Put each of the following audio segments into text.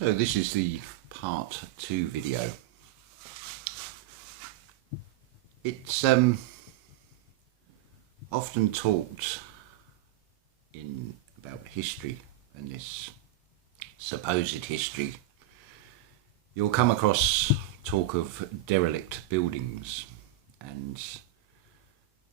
So this is the part 2 video. It's often talked about history and this supposed history. You'll come across talk of derelict buildings, and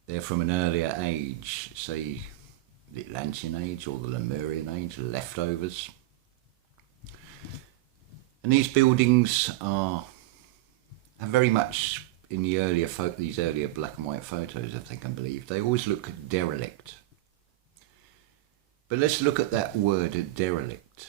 they're from an earlier age, say the Atlantean age or the Lemurian age, leftovers. And these buildings are very much in the earlier these earlier black and white photos, if they can believe, they always look derelict. But let's look at that word derelict.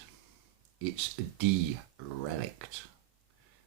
It's de-relict.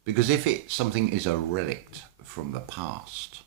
Because if something is a relict from the past,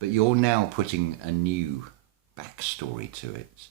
but you're now putting a new backstory to it,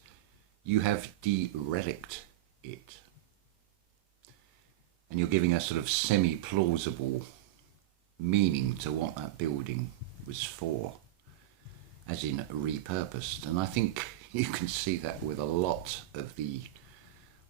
you have de-relict it. And you're giving a sort of semi-plausible meaning to what that building was for, as in repurposed. And I think you can see that with a lot of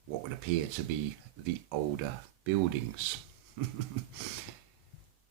what would appear to be the older buildings.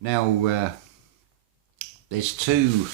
Now, there's two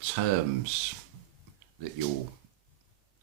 terms that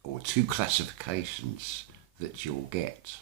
or two classifications that you'll get.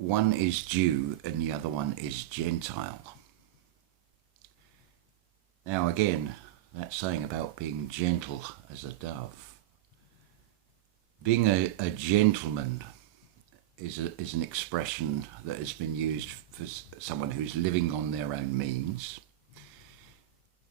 One is Jew and the other one is Gentile. Now again, that saying about being gentle as a dove. Being a gentleman is an expression that has been used for someone who's living on their own means.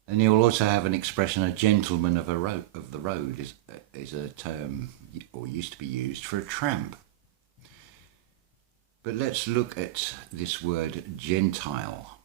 And you'll also have an expression, a gentleman of the road is a term, or used to be used for a tramp. But let's look at this word Gentile.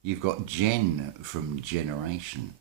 You've got gen from generation.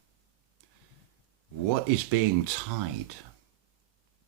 What is being tied?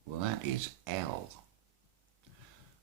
Well, that is L.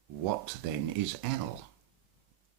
What then is L?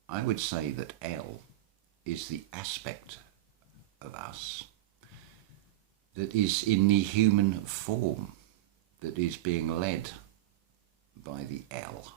I would say that L is the aspect of us that is in the human form, that is being led by the L.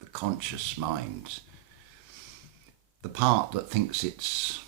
The conscious mind, the part that thinks it's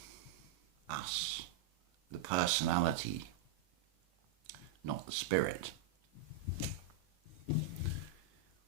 us, the personality, not the spirit.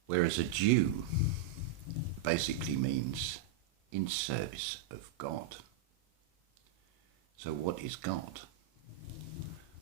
Whereas a Jew basically means in service of God. So what is God?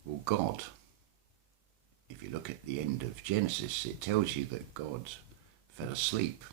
Well, God, if you look at the end of Genesis, it tells you that God fell asleep.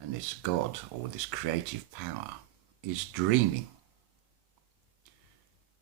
And this God, or this creative power, is dreaming.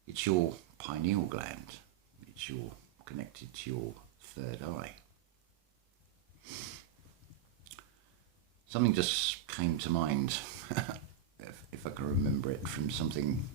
It's your pineal gland. It's connected to your third eye. Something just came to mind, if I can remember it from something.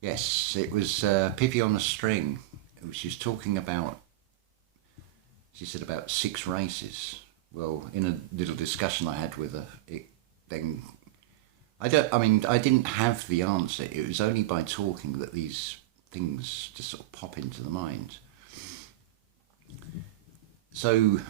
Yes, it was Pippi on a String. She was talking about, she said about 6 races. Well, in a little discussion I had with her, I didn't have the answer. It was only by talking that these things just sort of pop into the mind. So,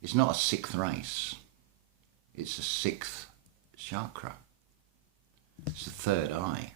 it's not a 6th race. It's a 6th chakra. It's the third eye.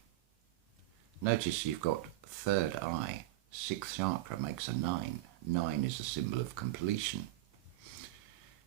Notice you've got third eye. 6th chakra makes a 9. 9 is a symbol of completion.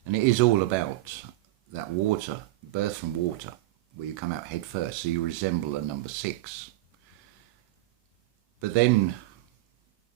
And it is all about that water, birth from water, where you come out head first, so you resemble a number 6. But then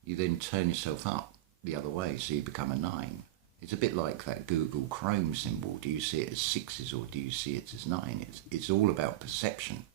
you turn yourself up the other way, so you become a 9. It's a bit like that Google Chrome symbol. Do you see it as 6s or do you see it as 9? It's all about perception.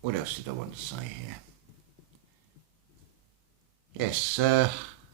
What else did I want to say here? Yes,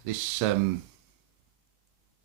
this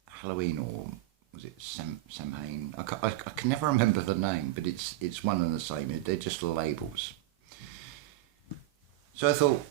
Halloween, or was it M&ÄN? I can never remember the name, but it's one and the same. They're just labels. So I thought,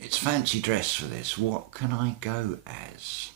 it's fancy dress for this. What can I go as?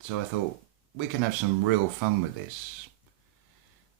So I thought, we can have some real fun with this.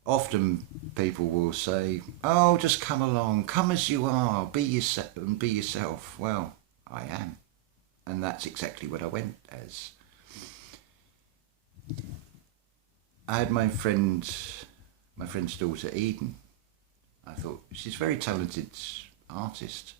often people will say, oh, just come along, come as you are, be yourself and be yourself. Well, I am. And that's exactly what I went as. I had my friend's daughter Eden. I thought, she's a very talented artist.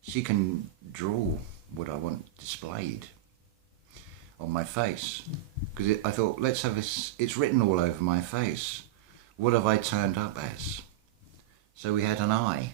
She can draw what I want displayed on my face. Because I thought, let's have this, it's written all over my face. What have I turned up as? So we had an eye.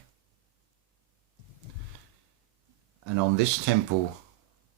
And on this temple,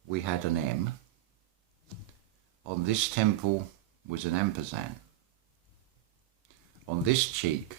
we had an M. On this temple was an ampersand. On this cheek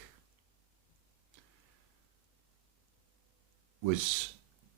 was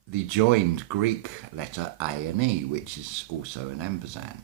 the joined Greek letter A and E, which is also an ampersand.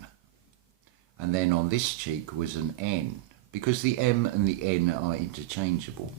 And then on this cheek was an N, because the M and the N are interchangeable.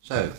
So,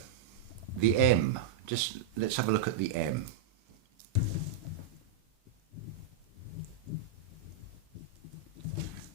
the M, just let's have a look at the M.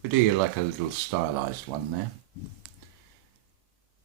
We do like a little stylized one there.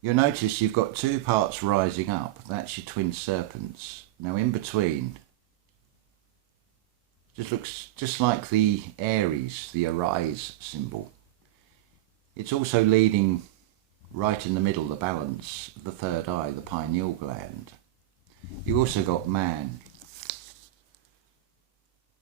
You'll notice you've got two parts rising up. That's your twin serpents. Now in between, just looks just like the Aries, the Arise symbol. It's also leading right in the middle, the balance, the third eye, the pineal gland. You've also got man.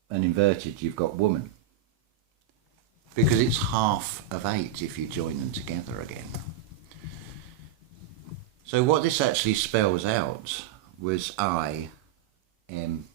And inverted, you've got woman. Because it's half of 8 if you join them together again. So what this actually spells out was I, M,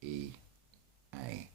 E, A,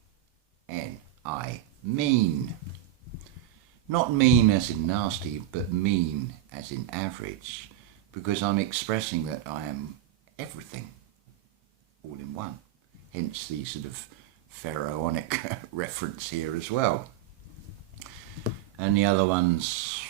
N, I, mean. Not mean as in nasty, but mean as in average, because I'm expressing that I am everything, all in one. Hence the sort of pharaonic reference here as well. And the other one's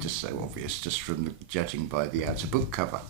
just so obvious, just from judging by the outer book cover.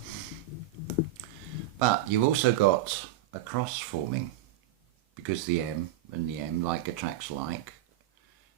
But you've also got a cross forming, because the M and the M like attracts like,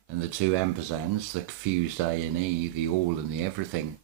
and the two ampersands, the fused A and E, the all and the everything,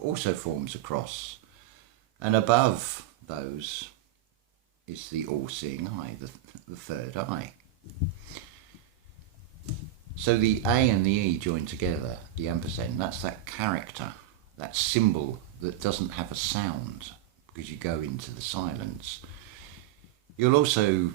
also forms a cross. And above those is the all-seeing eye, the third eye. So the A and the E join together, the ampersand, that's that character, that symbol that doesn't have a sound, because you go into the silence. You'll also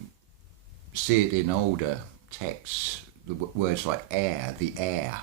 see it in older texts, the words like air, the air,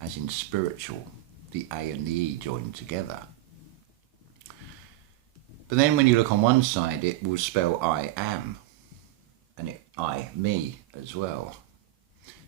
as in spiritual, the A and the E join together. But then when you look on one side, it will spell I am, and I, me as well,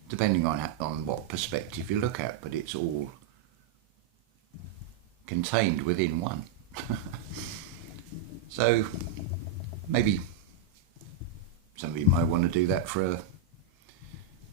depending on what perspective you look at, but it's all contained within one. So maybe some of you might want to do that for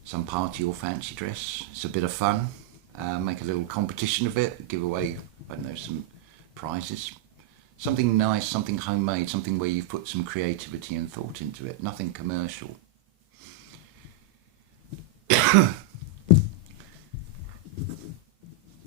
some party or fancy dress. It's a bit of fun. Make a little competition of it, give away, I don't know, some prizes. Something nice, something homemade, something where you've put some creativity and thought into it, nothing commercial.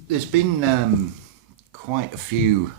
There's been quite a few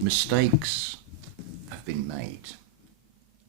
mistakes have been made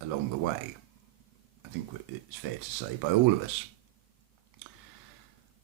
along the way. I think it's fair to say by all of us.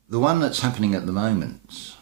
The one that's happening at the moment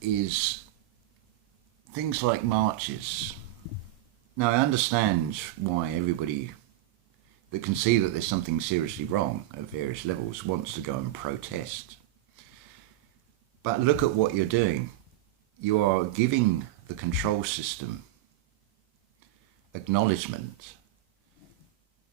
is things like marches. Now I understand why everybody that can see that there's something seriously wrong at various levels wants to go and protest. But look at what you're doing. You are giving the control system acknowledgement,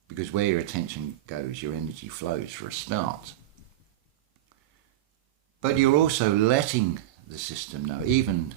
because where your attention goes, your energy flows for a start. But you're also letting the system know, even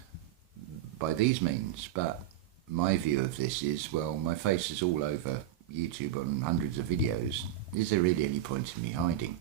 by these means. But my view of this is, well, my face is all over YouTube on hundreds of videos. Is there really any point in me hiding?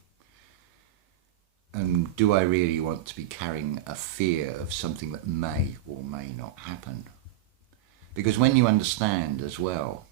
And do I really want to be carrying a fear of something that may or may not happen? Because when you understand as well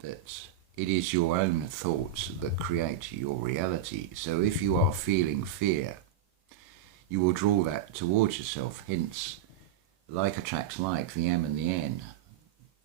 that it is your own thoughts that create your reality, so if you are feeling fear, you will draw that towards yourself. Hence, like attracts like, the M and the N,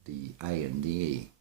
the A and the E.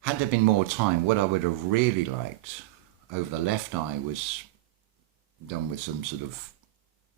Had there been more time, what I would have really liked over the left eye was done with some sort of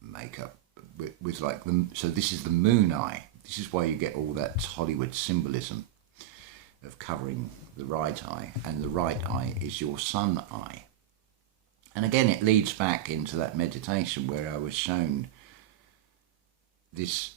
makeup, with like so this is the moon eye. This is why you get all that Hollywood symbolism of covering the right eye, and the right eye is your sun eye. And again, it leads back into that meditation where I was shown this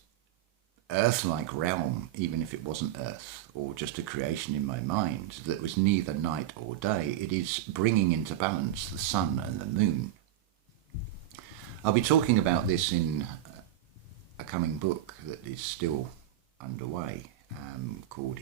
earth-like realm, even if it wasn't earth or just a creation in my mind, that was neither night or day. It is bringing into balance the sun and the moon. I'll be talking about this in a coming book that is still underway, called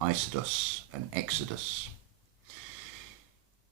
Isodos and Exodus.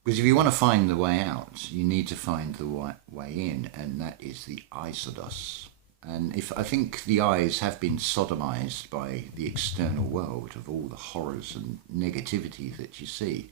Because if you want to find the way out, you need to find the way in, and that is the Isodos. And I think the eyes have been sodomized by the external world of all the horrors and negativity that you see.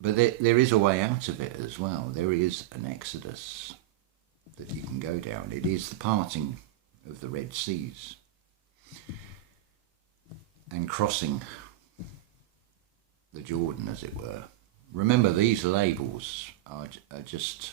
But there is a way out of it as well. There is an exodus that you can go down. It is the parting of the Red Seas and crossing the Jordan, as it were. Remember, these labels are just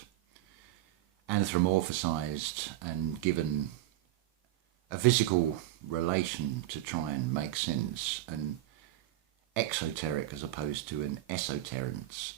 anthropomorphized and given a physical relation to try and make sense, and exoteric as opposed to an esoteric.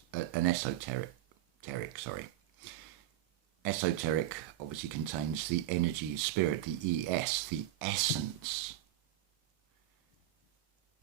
Esoteric obviously contains the energy, spirit, the ES, the essence.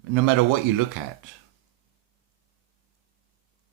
No matter what you look at,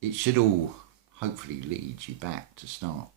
it should all hopefully lead you back to start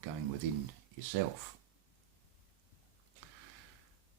going within yourself.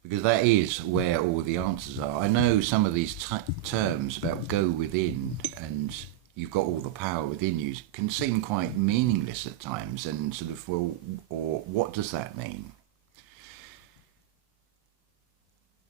Because that is where all the answers are. I know some of these terms about go within and you've got all the power within you can seem quite meaningless at times, and sort of, well, or what does that mean?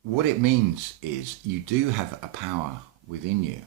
What it means is you do have a power within you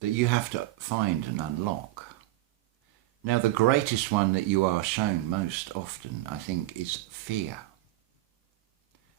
that you have to find and unlock. Now, the greatest one that you are shown most often, I think, is fear.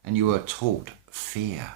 And you are taught fear.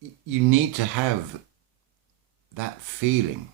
You need to have that feeling.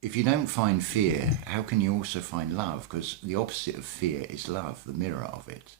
If you don't find fear, how can you also find love? Because the opposite of fear is love, the mirror of it.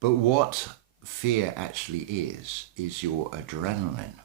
But what fear actually is your adrenaline.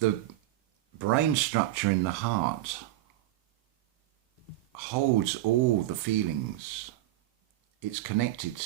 The brain structure in the heart holds all the feelings. It's connected,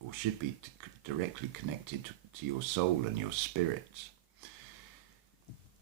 or should be directly connected, to your soul and your spirit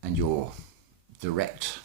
and your direct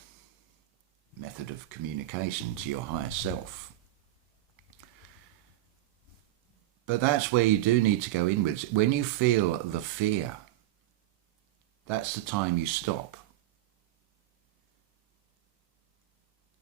method of communication to your higher self. But that's where you do need to go inwards. When you feel the fear, that's the time you stop.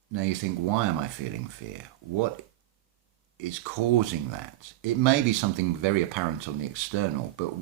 Now you think, why am I feeling fear? What is causing that? It may be something very apparent on the external, but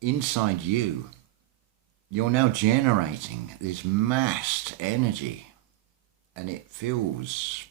inside you, you're now generating this massed energy, and it feels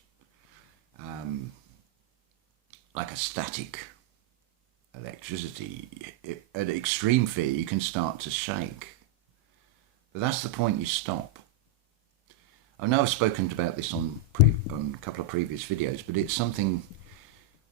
like a static electricity. At extreme fear, you can start to shake. But that's the point you stop. I know I've spoken about this on a couple of previous videos, but it's something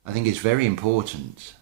I think is very important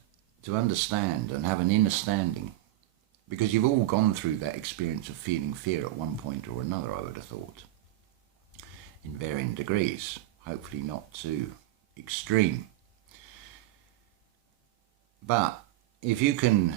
to understand and have an inner standing, because you've all gone through that experience of feeling fear at one point or another, I would have thought, in varying degrees, hopefully not too extreme. But if you can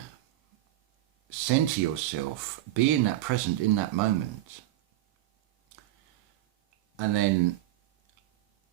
center yourself, be in that present, in that moment, and then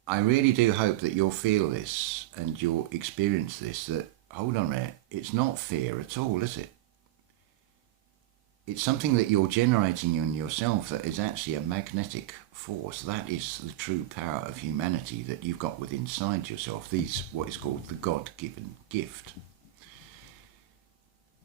I really do hope that you'll feel this and you'll experience this, that, hold on a minute, it's not fear at all, is it? It's something that you're generating in yourself that is actually a magnetic force. That is the true power of humanity that you've got within inside yourself. What is called the God-given gift.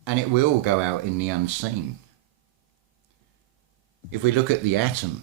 and it will go out in the unseen. If we look at the atom,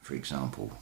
for example,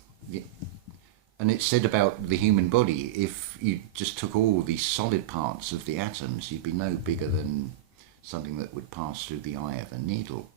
and it's said about the human body, if you just took all the solid parts of the atoms, you'd be no bigger than something that would pass through the eye of a needle.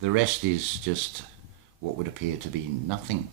The rest is just what would appear to be nothing.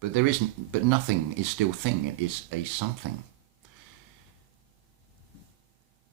But there isn't, but nothing is still thing, it is a something.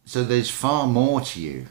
So there's far more to you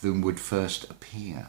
than would first appear.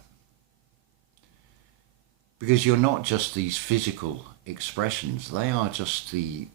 Because you're not just these physical expressions, they are just the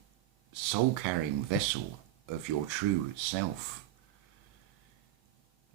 soul-carrying vessel of your true self.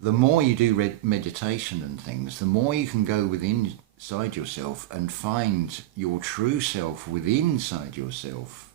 The more you do meditation and things, the more you can go within inside yourself and find your true self within inside yourself,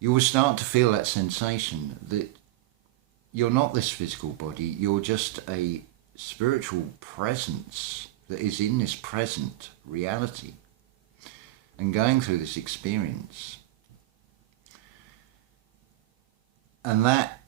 you will start to feel that sensation that you're not this physical body, you're just a spiritual presence that is in this present reality and going through this experience. And that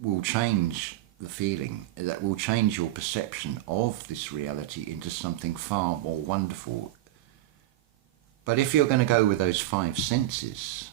will change the feeling, that will change your perception of this reality into something far more wonderful. But if you're going to go with those five senses,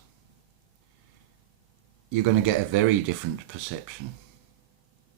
you're going to get a very different perception.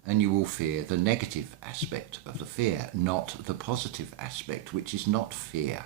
And you will fear the negative aspect of the fear, not the positive aspect, which is not fear.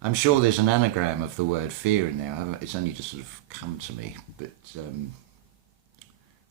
I'm sure there's an anagram of the word fear in there. It's only just sort of come to me, but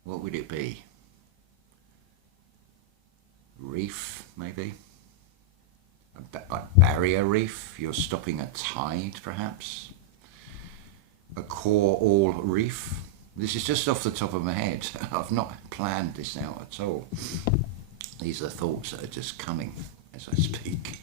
what would it be? Reef, maybe? A barrier reef? You're stopping a tide, perhaps? A coral reef? This is just off the top of my head. I've not planned this out at all. These are thoughts that are just coming as I speak.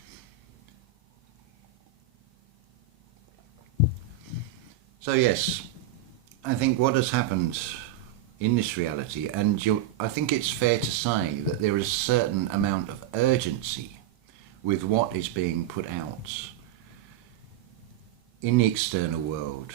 So yes, I think what has happened in this reality, and I think it's fair to say that there is a certain amount of urgency with what is being put out in the external world.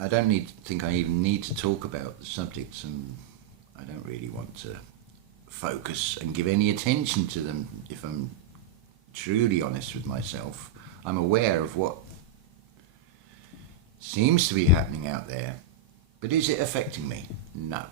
I don't think I even need to talk about the subjects, and I don't really want to focus and give any attention to them if I'm truly honest with myself. I'm aware of what seems to be happening out there, but is it affecting me? No.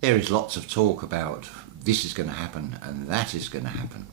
There is lots of talk about this is going to happen and that is going to happen.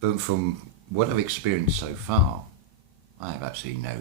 But from what I've experienced so far, I have absolutely no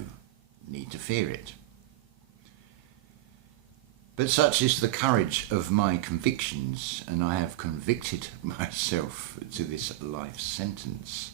need to fear it. But such is the courage of my convictions, and I have convicted myself to this life sentence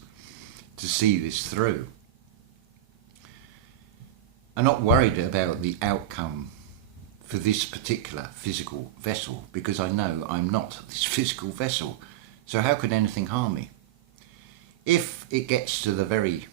to see this through. I'm not worried about the outcome for this particular physical vessel, because I know I'm not this physical vessel. So how could anything harm me? If it gets to the very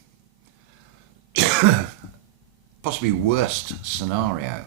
possibly worst scenario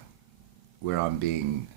where I'm being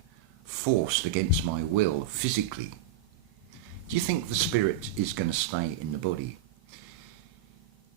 forced against my will physically, do you think the spirit is going to stay in the body?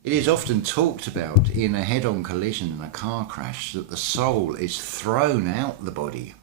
It is often talked about in a head-on collision in a car crash that the soul is thrown out the body,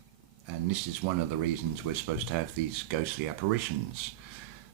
and this is one of the reasons we're supposed to have these ghostly apparitions,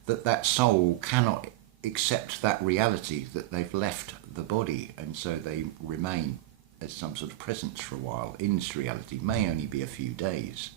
that soul cannot accept that reality that they've left the body, and so they remain as some sort of presence for a while in this reality. May only be a few days.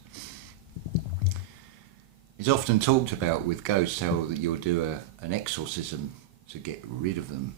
It's often talked about with ghosts how that you'll do an exorcism to get rid of them,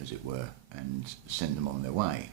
as it were, and send them on their way,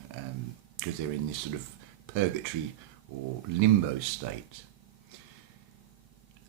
because they're in this sort of purgatory or limbo state.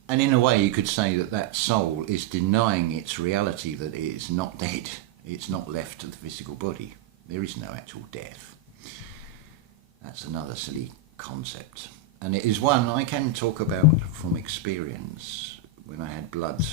And in a way you could say that that soul is denying its reality, that it is not dead, it's not left to the physical body. There is no actual death. That's another silly concept. And it is one I can talk about from experience, when I had blood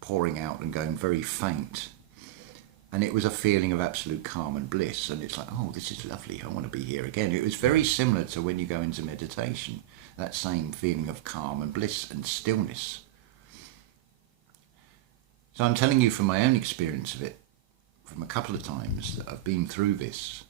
pouring out and going very faint. And it was a feeling of absolute calm and bliss. And it's like, oh, this is lovely. I want to be here again. It was very similar to when you go into meditation, that same feeling of calm and bliss and stillness. So I'm telling you from my own experience of it, from a couple of times that I've been through this,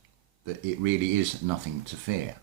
that it really is nothing to fear.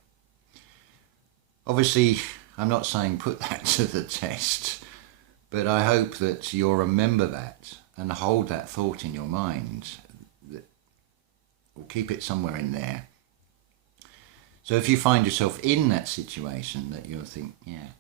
Obviously, I'm not saying put that to the test, but I hope that you'll remember that and hold that thought in your mind, or keep it somewhere in there. So if you find yourself in that situation, that you'll think, yeah,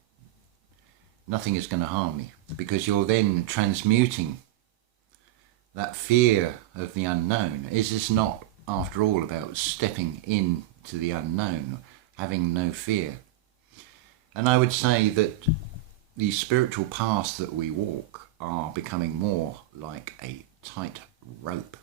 nothing is going to harm me, because you're then transmuting that fear of the unknown. Is this not, after all, about stepping into the unknown, having no fear? And I would say that the spiritual paths that we walk are becoming more like a tight rope.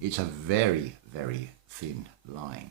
It's a very, very thin line.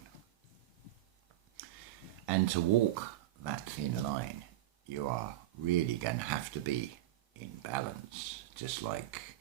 And to walk that thin line, you are really going to have to be in balance, just like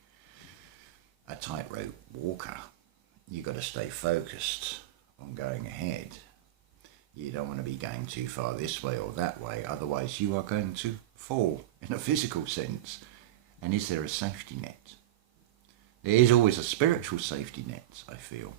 a tightrope walker. You've got to stay focused on going ahead. You don't want to be going too far this way or that way, otherwise you are going to fall in a physical sense. And is there a safety net? There is always a spiritual safety net, I feel.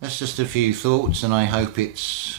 That's just a few thoughts, and I hope it's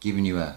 given you a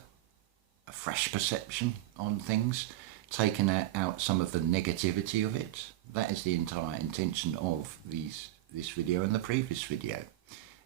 fresh perception on things, taken out some of the negativity of it. That is the entire intention of this video and the previous video,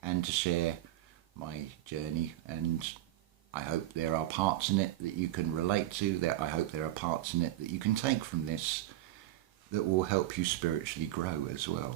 and to share my journey. And I hope there are parts in it that you can relate to. I hope there are parts in it that you can take from this that will help you spiritually grow as well.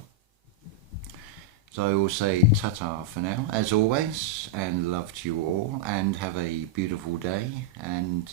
So I will say ta-ta for now, as always, and love to you all, and have a beautiful day. And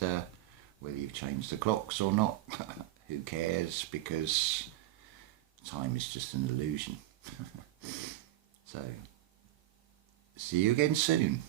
whether you've changed the clocks or not, who cares, because time is just an illusion. So, see you again soon.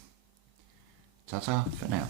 Ta-ta for now.